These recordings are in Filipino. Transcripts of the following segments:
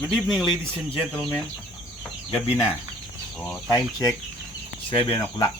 Good evening, ladies and gentlemen. Gabi na. So, time check, 7 o'clock.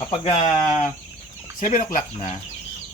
Kapag 7 o'clock na,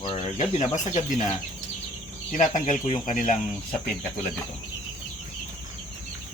or gabi na, basta gabi na, tinatanggal ko yung kanilang sapin katulad nito.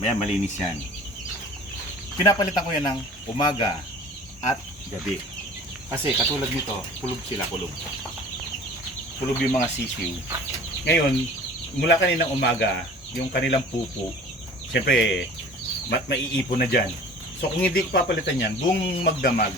Maya, malinis yan. Pinapalitan ko yan ng umaga at gabi. Kasi katulad nito, kulog sila, kulog. Kulog yung mga sisiw. Ngayon, mula kaninang umaga, yung kanilang pupo, siyempre, maiipon na dyan. So kung hindi ko papalitan yan, buong magdamag,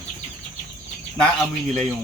naaamoy nila yung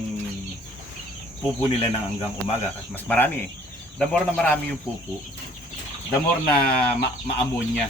pupo nila ng hanggang umaga. Mas marami eh. The more na marami yung pupo, the more na ma-ammonia.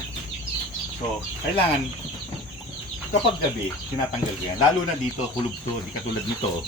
So, kailangan, kapag gabi, tinatanggal ko yan. Lalo na dito, kulog to, di katulad nito,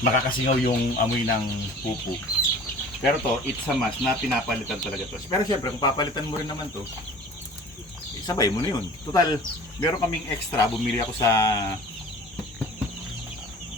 makakasingaw yung amoy ng pupo. Pero to, it's a must na pinapalitan talaga to. Pero syempre, kung papalitan mo rin naman to, sabay mo na yun. Total, meron kaming extra. Bumili ako sa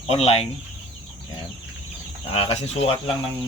online. Yan. Kasi sukat lang ng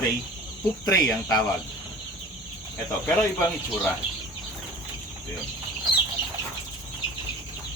tray. Poop tray ang tawag. Ito. Pero ibang itsura. Ito.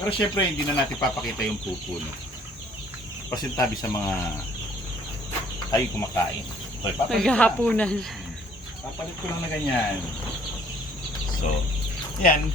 Pero syempre, hindi na natin papakita yung pupo. No? Pasintabi sa mga tayo kumakain. So, Naghahapunan. Papalit ko lang na ganyan. So, yan.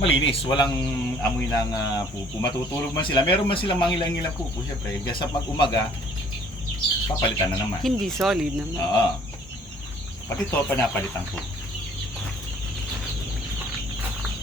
Malinis. Walang amoy ng pupo. Matutulog man sila. Meron man silang mangilang-ilang pupo. Siyempre, sa pag-umaga, papalitan na naman. Hindi solid naman. Oo. Pati ito, panapalitan ko.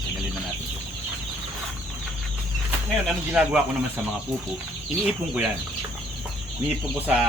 Tingnan na natin ito. Ngayon, anong ginagawa ko naman sa mga pupo? Iniipon ko yan. Iniipon ko sa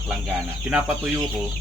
planggana. Pinapatuyo ko.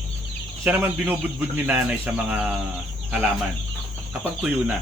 Siya naman binubudbud ni nanay sa mga halaman. Kapag tuyo na.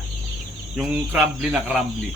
Yung crumbly na crumbly.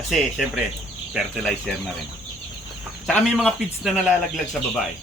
Kasi, syempre, fertilizer na rin. Tsaka may mga feeds na nalalaglag sa babae.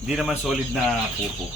Hindi naman solid na pupo.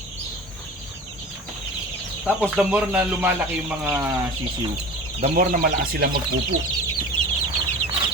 Tapos, the more na lumalaki yung mga sisiw, the more na malakas sila magpupo.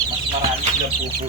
Mas marami silang pupo.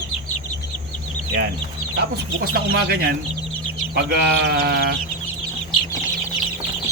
Yan. Tapos bukas ng umaga niyan,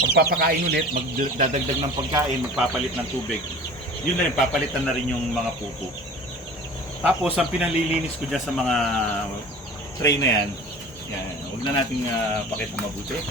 pagpapakain ulit, magdadagdag ng pagkain, magpapalit ng tubig. Yun na rin, papalitan na rin yung mga pupo. Tapos ang pinalilinis ko dyan sa mga tray na yan, huwag na nating pakita mabuti.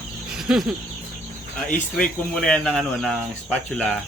I-scrape ko muna yan ng spatula.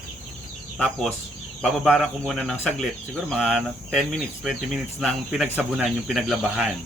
Tapos bababaran ko muna ng saglit, siguro mga 10 minutes, 20 minutes ng pinagsabunan, yung pinaglabahan.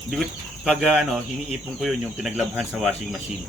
Hindi ko, pag iniipon ko yun, yung pinaglabahan sa washing machine.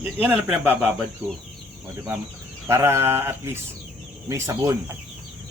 Yan na lang pinabababad ko. O, diba? Para at least may sabon.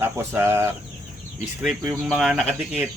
Tapos, i-scrape ko yung mga nakadikit.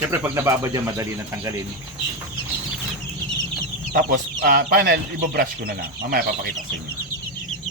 Siyempre, pag nababad yan, madali nang tanggalin. Tapos, panel, ibabrush ko na lang. Mamaya papakita sa inyo.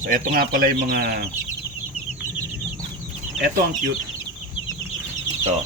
So, eto nga pala yung mga... Eto ang cute. Ito.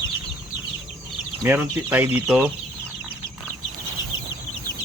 Meron tayo dito.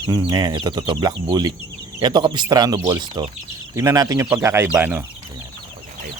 Ayan, ito, black bully. Ito capistrano balls to. Tingnan natin yung pagkakaiba, no? Ayan, pagkakaiba.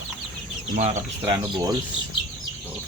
Yung mga capistrano balls. Ito.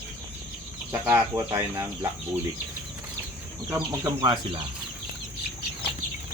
Saka kuha tayo ng black bully. Magkamukha sila.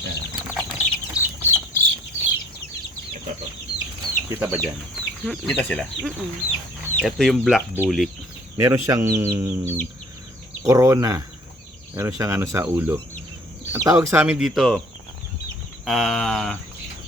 Ayan. Ito to. Kita ba dyan? Kita sila? Ito yung black bully. Meron siyang corona. Meron siyang sa ulo. Ang tawag sa amin dito,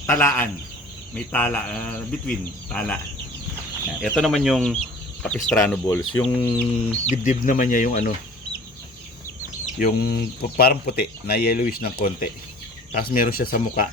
talaan. May tala, between tala. Ito naman yung capistrano balls. Yung dibdib naman niya yung yung parang puti, na yellowish ng konti. Tapos meron siya sa muka.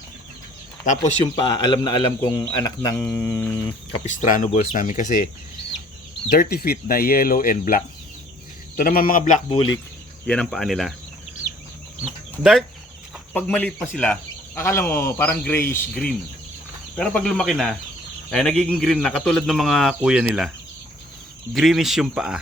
Tapos yung paa, alam na alam kong anak ng capistrano balls namin kasi dirty feet na yellow and black. Ito naman mga black bully, yan ang paa nila. Dark, pag maliit pa sila, akala mo parang grayish green. Pero pag lumaki na, ay nagiging green na katulad ng mga kuya nila. Greenish yung paa.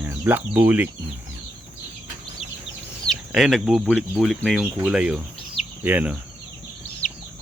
Yan, black bully. Ayun, nagbubulik-bulik na yung kulay, oh. Ayan, oh.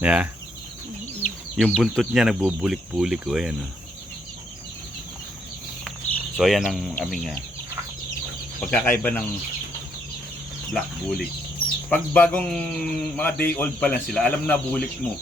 Yeah. Yung buntot niya nagbubulik-bulik, oh. Ayan, oh. So, ayan ang aming pagkakaiba ng black bully. Pag bagong mga day old pa lang sila, alam na bulik mo.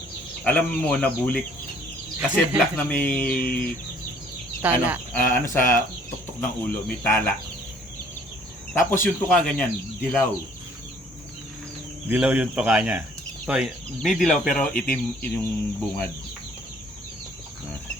alam mo na bulik. Kasi black na may Tala. ano sa tuktok ng ulo, may tala. Tapos yung tuka ganyan, dilaw. Dilaw yung tuka niya. Ito, may dilaw pero itim yung bungad.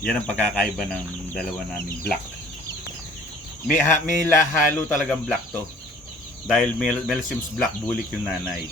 Yan ang pagkakaiba ng dalawa naming black. May halo talagang black to. Dahil Mel Sims black bulik yung nanay.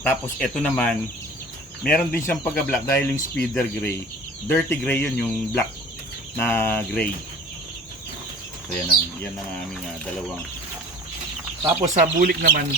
Tapos ito naman, meron din siyang pagka-black dahil yung speeder gray. Dirty gray yun, yung black na gray. So yan ang aming dalawang. Tapos sa bulik naman,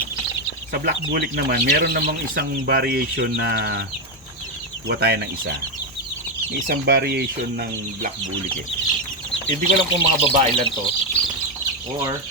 sa black bulik naman, meron namang isang variation na kuha tayo ng isa. May isang variation ng black bulik eh. Hindi ko alam kung mga babae lang to or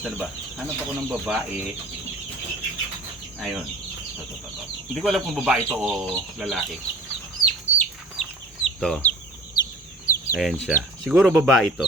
ano ba? Hanap ako ng babae. Ayun. Ito. Hindi ko alam kung babae to o lalaki. Ito. Ayan siya. Siguro babae to.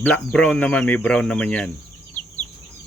Black brown naman. May brown naman yan.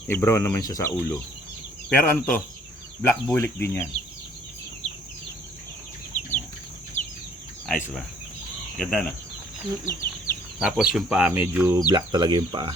May brown naman siya sa ulo. Pero ano to? Black bulik din yan. Ayos ba? Ganda na. Tapos yung paa, medyo black talaga yung paa.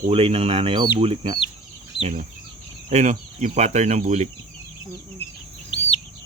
Kulay ng nanay, oh, bulik nga. Ayun o, yung pattern ng bulik.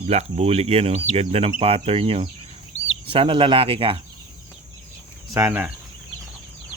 Black bulik yan o. Ganda ng pattern nyo. Sana lalaki ka. Sana.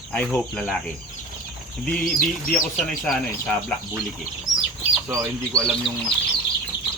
I hope lalaki. Hindi ako sanay sa black bulik eh. So hindi ko alam yung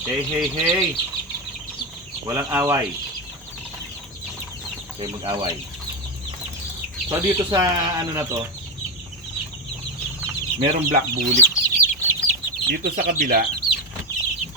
hey. Walang away. Kayo mag-away. So dito sa ano na to, merong black bulik. Dito sa kabila,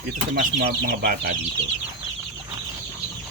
dito sa mas mga bata dito.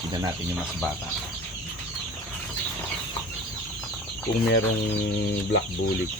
Tignan natin yung mas bata. Kung merong black bulik.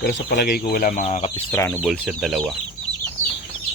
Pero sa palagay ko wala mga Capistrano balls yan, dalawa.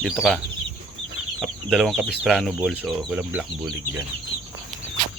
Dito ka. Dalawang Capistrano balls, so walang black bulik dyan.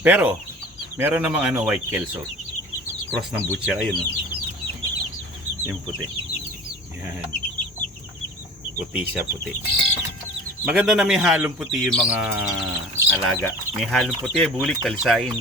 Pero meron namang white kelso. Cross ng butcher, ayun o. Yung puti. Yan. Puti siya, puti. Maganda na may halong puti yung mga alaga. May halong puti, bulik, talisain.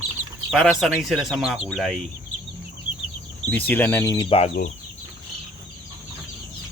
Para sanay sila sa mga kulay. Hindi sila naninibago.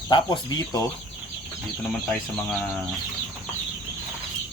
Tapos dito naman tayo sa mga...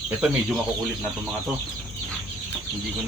Ito medyo makukulit na itong mga to. Hindi ko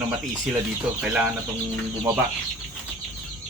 na matiis sila dito. Kailangan na itong bumaba.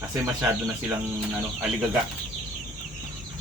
Kasi masyado na silang aligaga.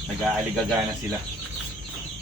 Nag-aaligaga na sila.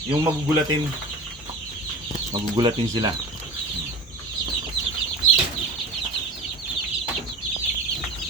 Yung magugulatin sila.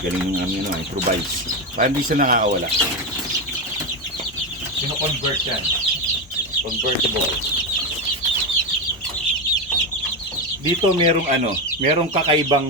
Galing yung improvise. Para hindi sila nakakawala. Sino-convert yan? Convertible. Dito merong kakaibang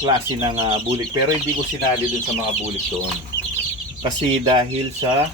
klase ng bulik pero hindi ko sinali dun sa mga bulik doon. Kasi dahil sa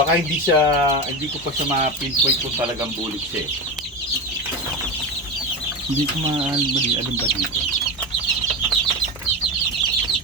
baka hindi ko pa siya ma-pinpoint kung talagang bulik siya. Hindi ko alam ba dito.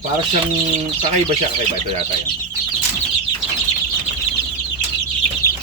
Para siyang kakaiba ito yata yan.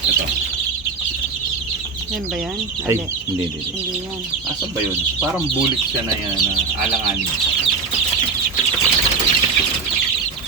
Ito. Yan ba yan? Ay, hindi. Hindi yan. Asan ba yun? Parang bulik siya na yan, alang-anin.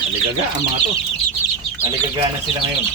Aligaga ang mga to. Aligaga na sila ngayon.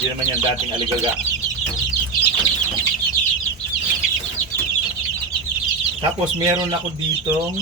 Hindi naman yan dating aligaga. Tapos meron ako ditong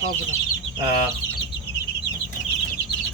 Cobra.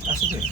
Asan ba yun?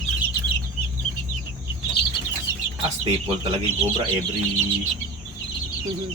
Staple talaga yung cobra.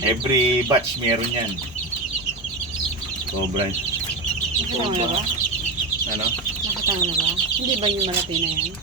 Every batch meron yan. Cobra. Nakatama na ba? Ano? Nakatama na ba? Hindi ba yung malapit na yan?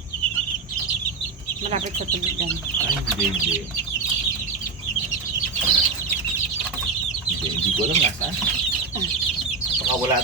Malapit sa tubigan. Ay, hindi. Hindi ko alam nasaan.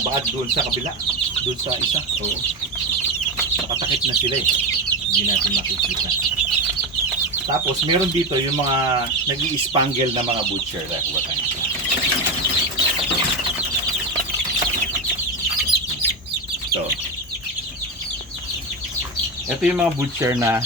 Baka doon sa kabila. Doon sa isa. Oo. Nakatakip na sila eh. Hindi natin makikita. Tapos meron dito yung mga nag-i-spangle na mga butcher. Ito. Ito yung mga butcher na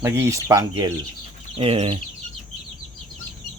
nag-i-spangle. Eh,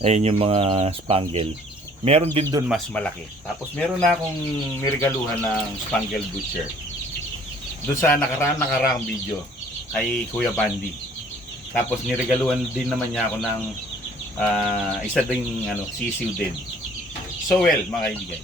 ayun yung mga spangle. Meron din doon mas malaki. Tapos meron na akong niregaluhan ng spangle butcher. Doon sa nakaraang video kay Kuya Bandy. Tapos niregaluhan din naman niya ako ng isa ding sisiw din. So well, mga kaibigan,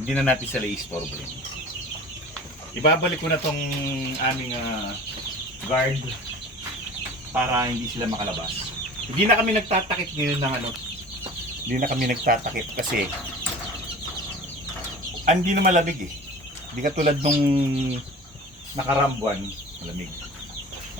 hindi na natin sila i-store. Ibabalik ko na tong aming guard para hindi sila makalabas. Hindi na kami nagtatakip ngayon ng hindi na kami nagtatakip kasi hindi na malamig eh. Hindi katulad nung nakarambuan, malamig.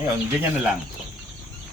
Ayun, ganyan na lang.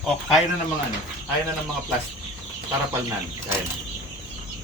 O, kaya na ng mga kaya na ng mga plastic para palnan. Kaya na.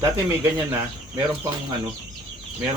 Dati may ganyan na, meron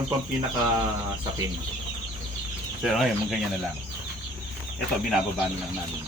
pang pinaka sapin. So ngayon, ganyan na lang. Ito, binababa na lang namin.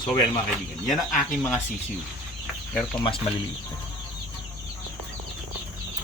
So well, mga kaibigan, yan ang aking mga sisiw. Meron pa mas maliliit.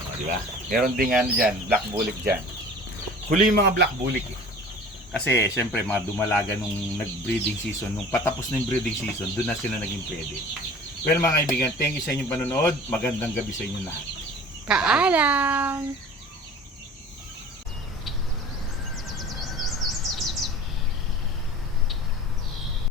O, di ba? Meron din dyan, black bulik dyan. Huli yung mga black bulik eh. Kasi, syempre, mga dumalaga nung nag-breeding season, nung patapos na yung breeding season, doon na sila naging pwede. Well, mga kaibigan, thank you sa inyong panonood. Magandang gabi sa inyo lahat. Kaalam!